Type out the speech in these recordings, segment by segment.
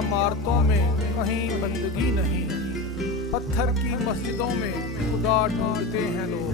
इमारतों में कहीं बंदगी नहीं, पत्थर की मस्जिदों में खुदा ढूंढते हैं लोग।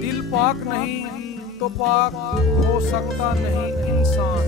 दिल पाक नहीं तो पाक हो सकता नहीं इंसान,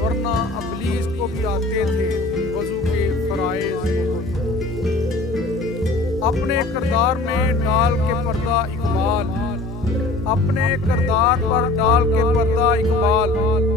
वरना इब्लीस को भी आते थे वजू के फराइज़। अपने किरदार में डाल के पर्दा इकबाल, अपने किरदार पर डाल के पर्दा इकबाल,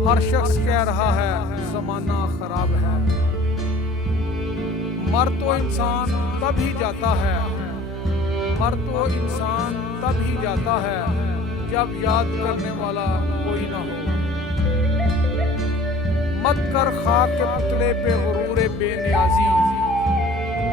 हर शख्स कह रहा है ज़माना खराब है। मर तो इंसान तब ही जाता है, मर तो इंसान तब ही जाता है जब याद करने वाला कोई ना हो। मत कर खाक के पुतले पे गुरूरे बेनियाजी,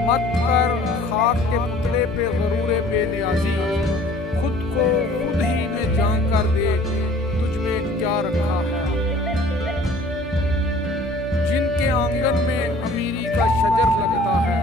मत कर खाक के पुतले पे गुरूरे बेनियाजी। खुद को खुद ही में जान कर दे तुझ में क्या रखा है। जिनके आंगन में अमीरी का शजर लगता है,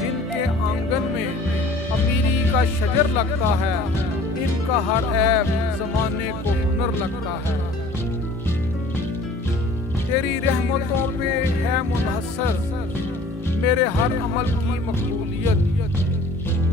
जिनके आंगन में अमीरी का शजर लगता है, इनका हर ऐब ज़माने को हुनर लगता है। तेरी रहमतों पे है मुनहसर मेरे हर अमल की मकबूलियत,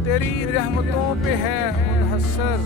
तेरी रहमतों पे है मुनहसर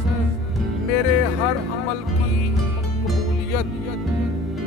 मेरे हर अमल की कबूलियत।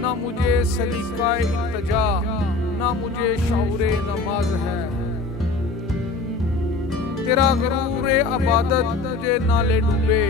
ना मुझे सलीका इल्तिजा, ना मुझे शऊरे नमाज है। तेरा गरूरे अबादत तुझे ना ले डूबे,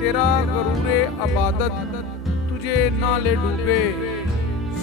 तेरा गरूरे अबादत तुझे ना ले डूबे।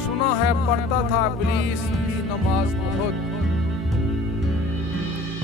सुना है पढ़ता था इब्लीस की नमाज बहुत,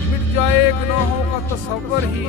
मिट जाए गुनाहों का तसव्वुर ही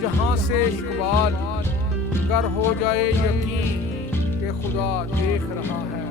जहां से इकबाल। गर हो जाए यकीन कि खुदा देख रहा है।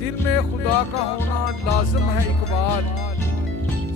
दिल में खुदा का होना लाजिम है इकबाल,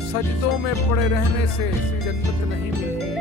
सजदों में पड़े रहने से जन्नत नहीं मिलती।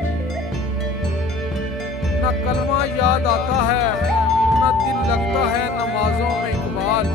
न कलमा याद आता है न दिल लगता है नमाजों में इकबाल,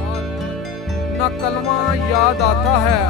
न कलमा याद आता है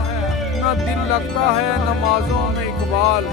न दिल लगता है नमाजों में इकबाल।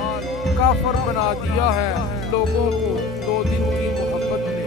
काफर बना दिया है लोगों को 2 दिन की मोहब्बत ने।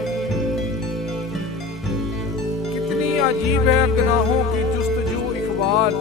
कितनी अजीब है गुनाहों की जुस्तजू इकबाल,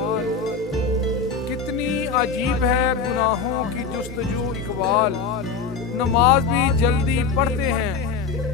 कितनी अजीब है गुनाहों की जुस्तजू इकबाल। नमाज भी जल्दी पढ़ते हैं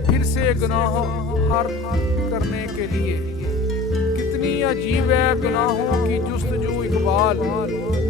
फिर से गुनाहों हर करने के लिए। कितनी अजीब है गुनाहों की जुस्तजू इकबाल,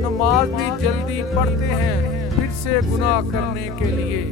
नमाज भी जल्दी पढ़ते हैं फिर से गुनाह करने के लिए।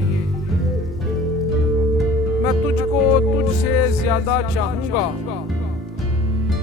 मैं तुझको तुझसे ज्यादा चाहूंगा,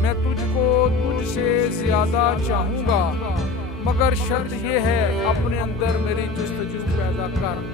मैं तुझको तुझसे ज्यादा चाहूंगा, मगर शर्त ये है अपने अंदर मेरी जुस्तजू पैदा कर।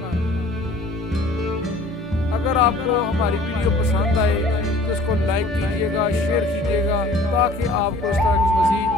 अगर आपको हमारी वीडियो पसंद आए तो इसको लाइक कीजिएगा, शेयर कीजिएगा, ताकि आपको इस तरह की मज़ीद